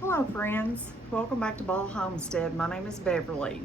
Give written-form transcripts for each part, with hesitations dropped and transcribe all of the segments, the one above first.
Hello friends, welcome back to Ball Homestead. My name is Beverly.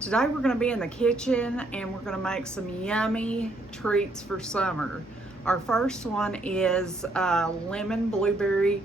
Today we're going to be in the kitchen and we're going to make some yummy treats for summer. Our first one is lemon blueberry,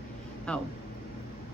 oh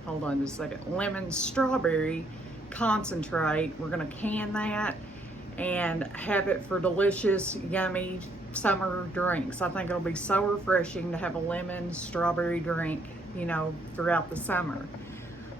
hold on just a second, lemon strawberry concentrate. We're going to can that and have it for delicious yummy summer drinks. I think it'll be so refreshing to have a lemon strawberry drink, you know, throughout the summer.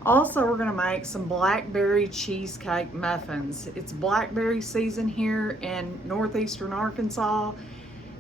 Also, we're gonna make some blackberry cheesecake muffins. It's blackberry season here in northeastern Arkansas,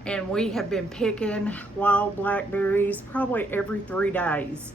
and we have been picking wild blackberries probably every 3 days.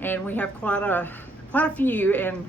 And we have quite a few, and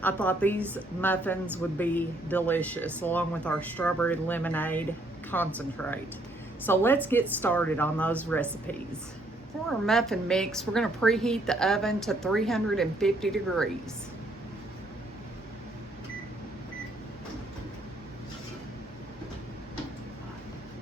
I thought these muffins would be delicious along with our strawberry lemonade concentrate. So let's get started on those recipes. For our muffin mix, we're going to preheat the oven to 350 degrees.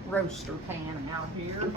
Roaster pan out here.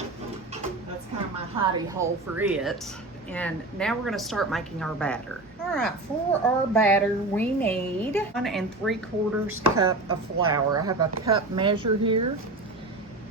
That's kind of my hidey hole for it. And now we're going to start making our batter. All right, for our batter, we need 1 3/4 cup of flour. I have a cup measure here.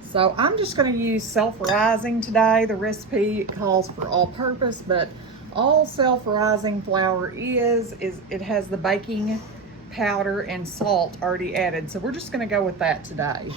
So I'm just going to use self-rising today. The recipe calls for all-purpose, but all self-rising flour is it has the baking powder and salt already added. So we're just going to go with that today.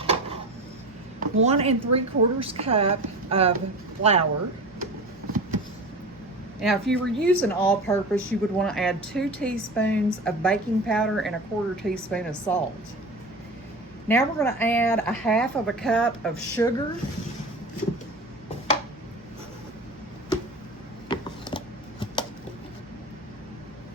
1 3/4 cup of flour. Now, if you were using all-purpose, you would want to add 2 teaspoons of baking powder and 1/4 teaspoon of salt. Now we're going to add 1/2 cup of sugar.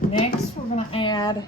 Next, we're going to add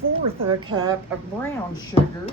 1/4 cup of brown sugar.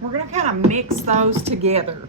We're going to kind of mix those together,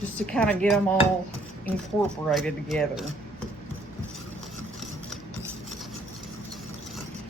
just to kind of get them all incorporated together.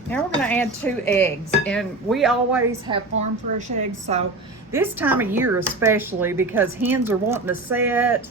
Now we're going to add 2 eggs, and we always have farm fresh eggs, so this time of year especially, because hens are wanting to set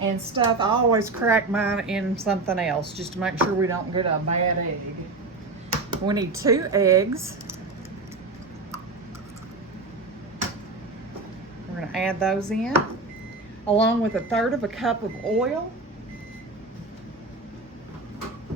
and stuff, I always crack mine in something else just to make sure we don't get a bad egg. We need 2 eggs. We're going to add those in, along with 1/3 cup of oil.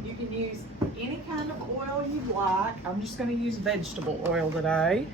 You can use any kind of oil you'd like. I'm just going to use vegetable oil today.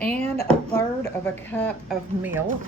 And 1/3 cup of milk.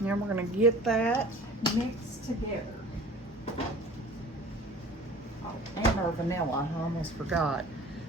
Now we're going to get that mixed together. Oh, and our vanilla, I almost forgot.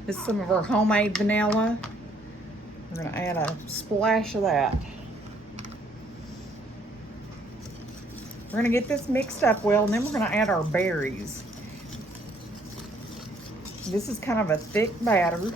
This is some of our homemade vanilla. We're going to add a splash of that. We're going to get this mixed up well, and then we're going to add our berries. This is kind of a thick batter.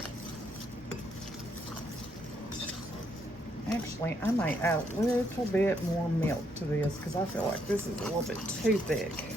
Actually, I might add a little bit more milk to this because I feel like this is a little bit too thick.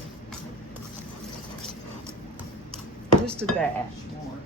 Just a dash more.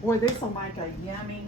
Boy, this will make a yummy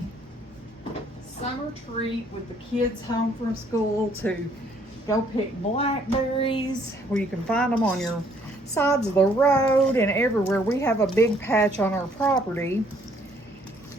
summer treat with the kids home from school to go pick blackberries, where you can find them on your sides of the road and everywhere. We have a big patch on our property,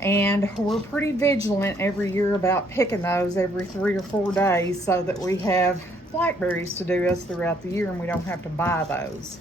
and we're pretty vigilant every year about picking those every 3 or 4 days so that we have blackberries to do us throughout the year and we don't have to buy those.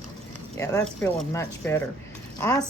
Yeah, that's feeling much better. I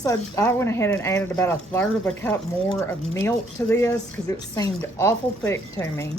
went ahead and added about 1/3 cup more of milk to this because it seemed awful thick to me.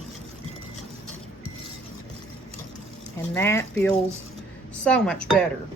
And that feels so much better.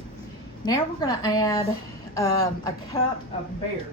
Now we're going to add a cup of berries.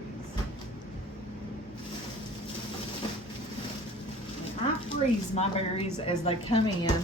freeze my berries as they come in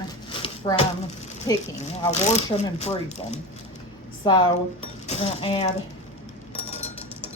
from picking. I wash them and freeze them. So we're going to add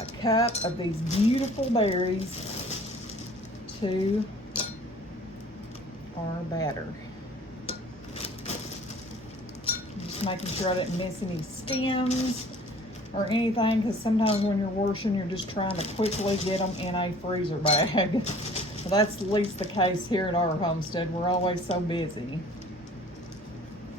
a cup of these beautiful berries to our batter. Just making sure I didn't miss any stems or anything, because sometimes when you're washing, you're just trying to quickly get them in a freezer bag. Well, that's at least the case here at our homestead. We're always so busy.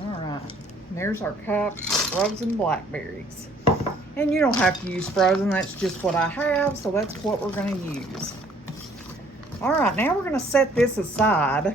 All right, there's our cup of frozen blackberries. And you don't have to use frozen, that's just what I have, so that's what we're gonna use. All right, now we're gonna set this aside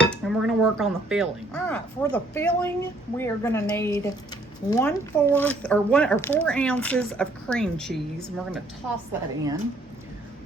and we're gonna work on the filling. All right, for the filling, we are gonna need 4 ounces of cream cheese, and we're gonna toss that in.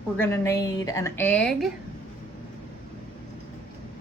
We're gonna need an egg.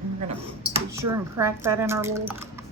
And we're gonna be sure and crack that in our little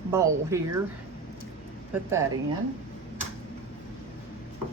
bowl here. Put that in.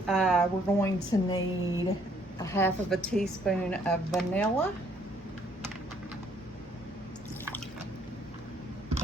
We're going to need a half of a teaspoon of vanilla.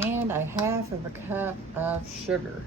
And a half of a cup of sugar.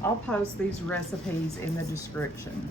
I'll post these recipes in the description.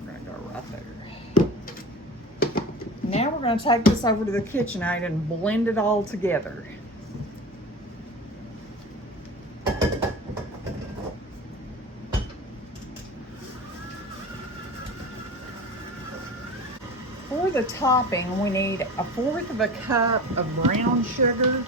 We're gonna go right there. Now we're gonna take this over to the KitchenAid and blend it all together. For the topping, we need 1/4 of a cup of brown sugar,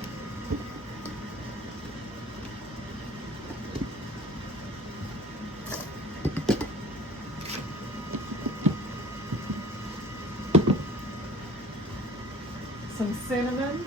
some cinnamon,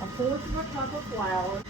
a 1/4 of a cup of flour,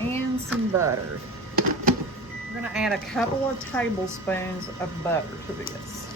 and some butter. We're going to add a couple of tablespoons of butter to this.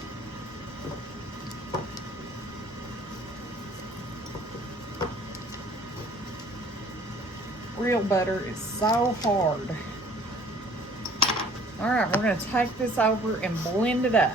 Real butter is so hard. All right, we're going to take this over and blend it up.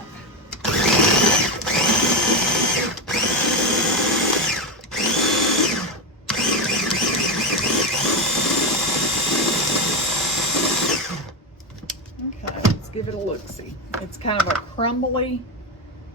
Give it a look-see. It's kind of a crumbly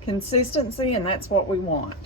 consistency, and that's what we want.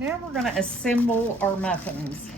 Now we're going to assemble our muffins.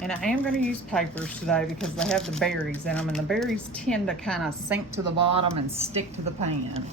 And I am going to use papers today because they have the berries in them, and the berries tend to kind of sink to the bottom and stick to the pan.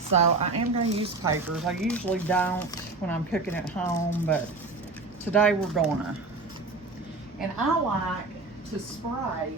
So I am going to use papers. I usually don't when I'm cooking at home, but today we're gonna. And I like to spray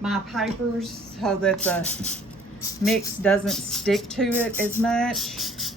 my papers so that the mix doesn't stick to it as much.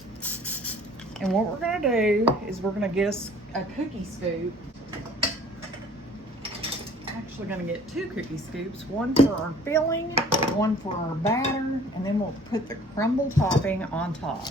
And what we're gonna do is we're gonna get us a cookie scoop. Actually gonna get 2 cookie scoops, one for our filling, one for our batter, and then we'll put the crumble topping on top.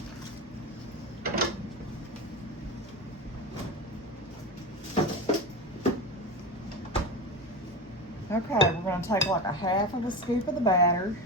Okay, we're going to take like a half of a scoop of the batter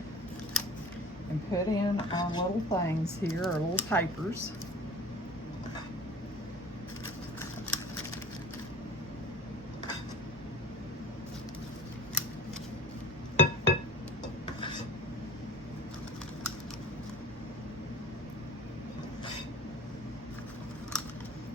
and put in our little things here, our little papers.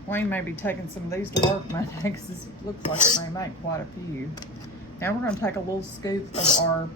Wayne may be taking some of these to work Monday because this looks like it may make quite a few. Now we're going to take a little scoop of our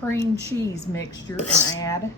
cream cheese mixture and add.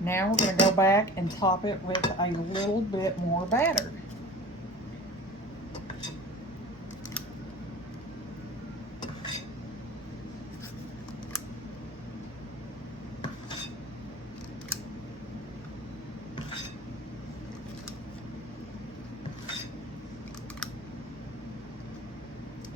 Now we're going to go back and top it with a little bit more batter.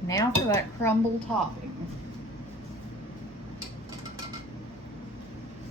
Now for that crumble topping.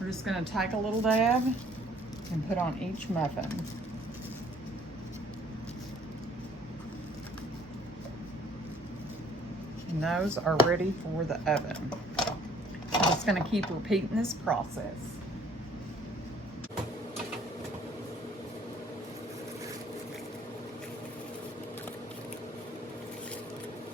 We're just going to take a little dab and put on each muffin. And those are ready for the oven. I'm just going to keep repeating this process.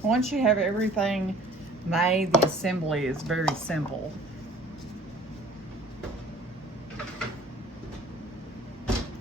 Once you have everything made, the assembly is very simple.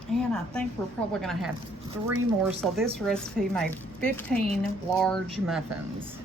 And I think we're probably going to have 3 more. So this recipe made 15 large muffins.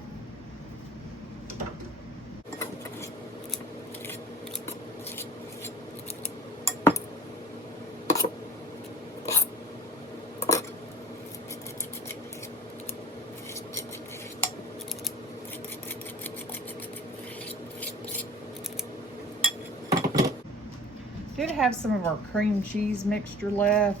Did have some of our cream cheese mixture left.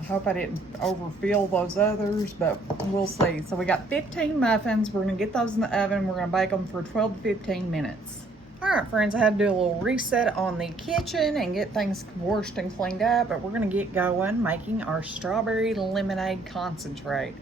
I hope I didn't overfill those others, but we'll see. So we got 15 muffins. We're gonna get those in the oven. We're gonna bake them for 12 to 15 minutes. All right, friends, I had to do a little reset on the kitchen and get things washed and cleaned up, but we're gonna get going making our strawberry lemonade concentrate.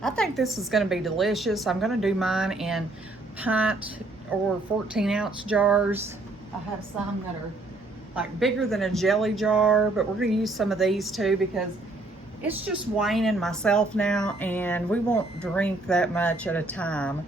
I think this is gonna be delicious. I'm gonna do mine in pint or 14-ounce jars. I have some that are like bigger than a jelly jar, but we're going to use some of these too because it's just Wayne and myself now, and we won't drink that much at a time.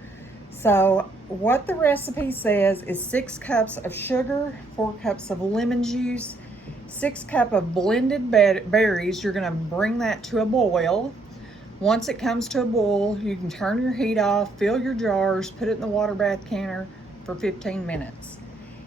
So what the recipe says is 6 cups of sugar, 4 cups of lemon juice, 6 cups of blended berries. You're going to bring that to a boil. Once it comes to a boil, you can turn your heat off, fill your jars, put it in the water bath canner for 15 minutes.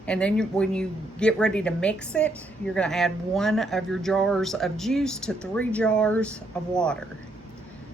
And then when you get ready to mix it, you're going to add 1 of your jars of juice to 3 jars of water.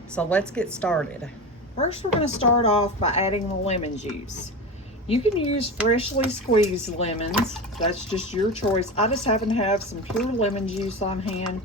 So let's get started. First, we're going to start off by adding the lemon juice. You can use freshly squeezed lemons. That's just your choice. I just happen to have some pure lemon juice on hand,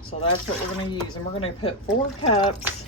so that's what we're going to use. And we're going to put 4 cups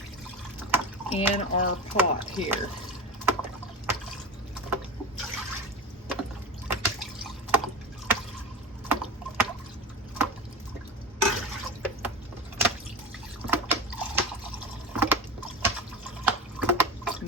in our pot here.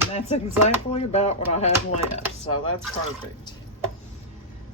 That's exactly about what I have left, so that's perfect.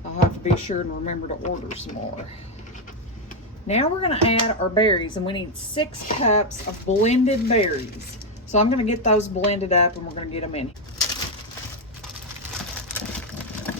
I'll have to be sure and remember to order some more. Now we're going to add our berries, and we need 6 cups of blended berries. So I'm going to get those blended up, and we're going to get them in.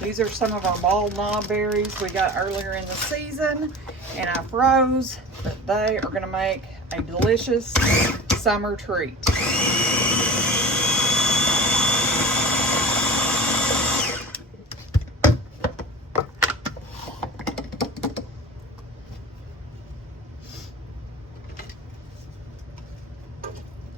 These are some of our bald knob berries we got earlier in the season, and I froze, but they are going to make a delicious summer treat.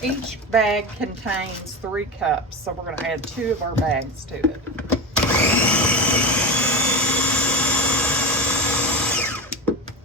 Each bag contains 3 cups, so we're going to add 2 of our bags to it.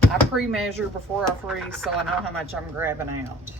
I pre-measure before I freeze, so I know how much I'm grabbing out.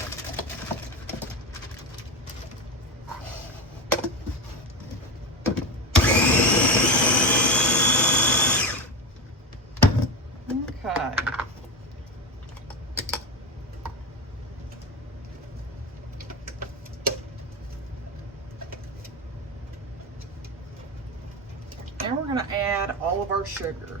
going to add all of our sugar.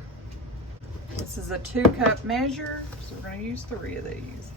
This is a 2-cup measure, so we're going to use 3 of these.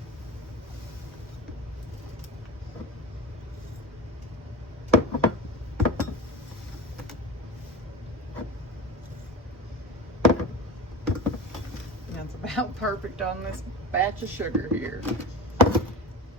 That's about perfect on this batch of sugar here.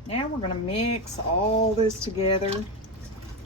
Now we're going to mix all this together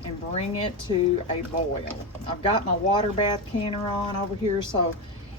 and bring it to a boil. I've got my water bath canner on over here, so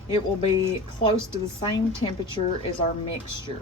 it will be close to the same temperature as our mixture.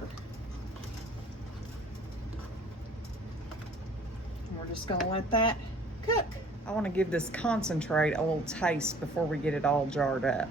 And we're just going to let that cook. I want to give this concentrate a little taste before we get it all jarred up.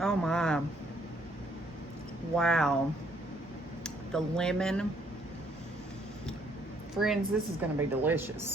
Oh my. Wow. The lemon. Friends, this is going to be delicious.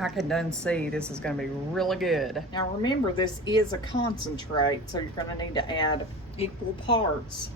I can done see this is going to be really good. Now remember, this is a concentrate, so you're going to need to add equal parts.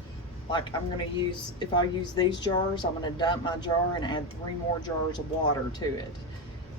Like I'm going to use, if I use these jars, I'm going to dump my jar and add 3 more jars of water to it,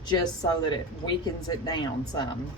just so that it weakens it down some.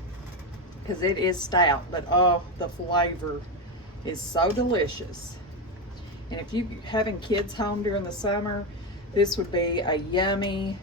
Because it is stout, but oh, the flavor is so delicious. And if you're having kids home during the summer, this would be a yummy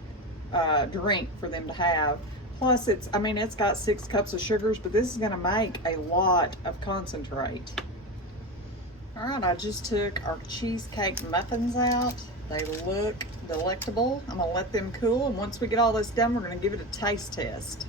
drink for them to have. Plus, it's got 6 cups of sugars, but this is going to make a lot of concentrate. All right, I just took our cheesecake muffins out. They look delectable. I'm going to let them cool, and once we get all this done, we're going to give it a taste test.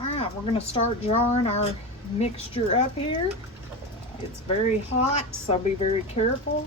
All right, we're going to start jarring our mixture up here. It's very hot, so be very careful.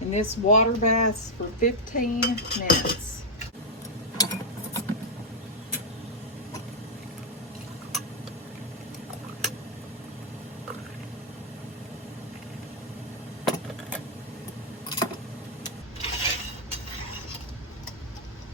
And this water baths for 15 minutes.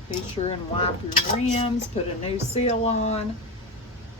Be sure and wipe your rims, put a new seal on,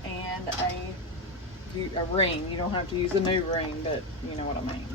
and a ring. You don't have to use a new ring, but you know what I mean.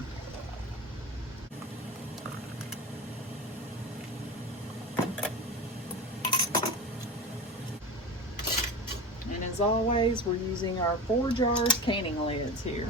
And as always, we're using our 4 jars canning lids here.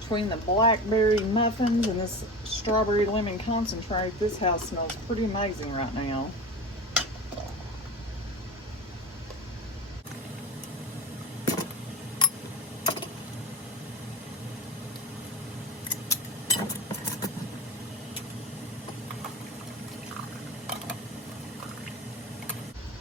Between the blackberry muffins and this strawberry lemon concentrate, this house smells pretty amazing right now.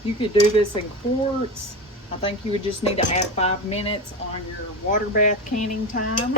You could do this in quarts. I think you would just need to add 5 minutes on your water bath canning time.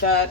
But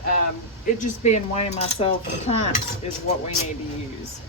it just being weighing myself, pints is what we need to use.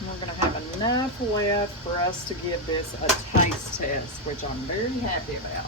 We're going to have enough left for us to give this a taste test, which I'm very happy about.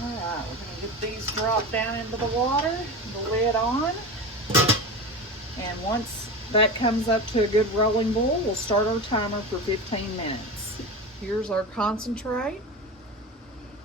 Alright, we're going to get these dropped down into the water, the lid on, and once that comes up to a good rolling boil, we'll start our timer for 15 minutes. Here's our concentrate.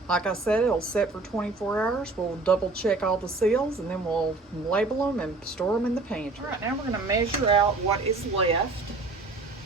Like I said, it'll set for 24 hours. We'll double check all the seals and then we'll label them and store them in the pantry. All right, now we're going to measure out what is left,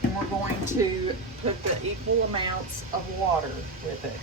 and we're going to put the equal amounts of water with it.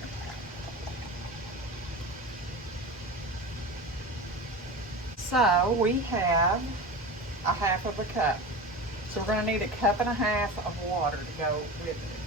So we have a 1/2 cup. So we're going to need 1.5 cups of water to go with it.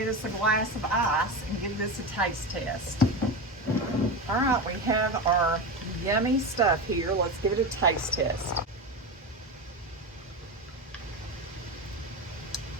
get us a glass of ice and give this a taste test. All right, we have our yummy stuff here. Let's give it a taste test.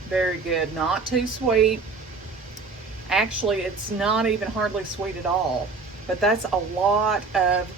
Very good, not too sweet. Actually, it's not even hardly sweet at all, but that's a lot of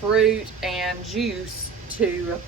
fruit and juice to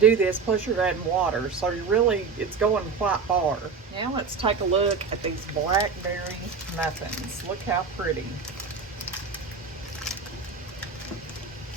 do this, plus you're adding water, so you really, it's going quite far. Now let's take a look at these blackberry muffins. Look how pretty.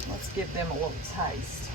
Let's give them a little taste.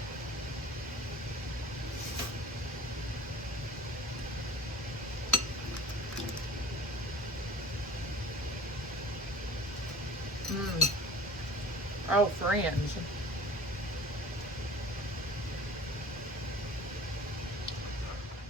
Oh, friends.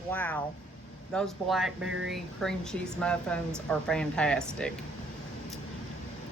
Wow, those blackberry cream cheese muffins are fantastic.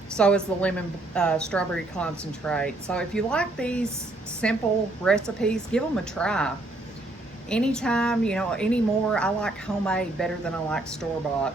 So is the lemon strawberry concentrate. So if you like these simple recipes, give them a try. Anytime, you know, anymore, I like homemade better than I like store-bought.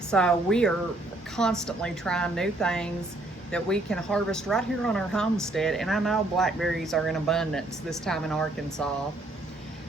So we are constantly trying new things that we can harvest right here on our homestead. And I know blackberries are in abundance this time in Arkansas.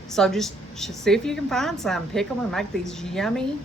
So just see if you can find some, pick them and make these yummy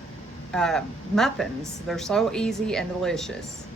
muffins. They're so easy and delicious.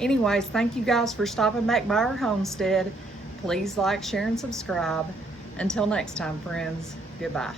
Anyways, thank you guys for stopping back by our homestead. Please like, share, and subscribe. Until next time, friends, goodbye.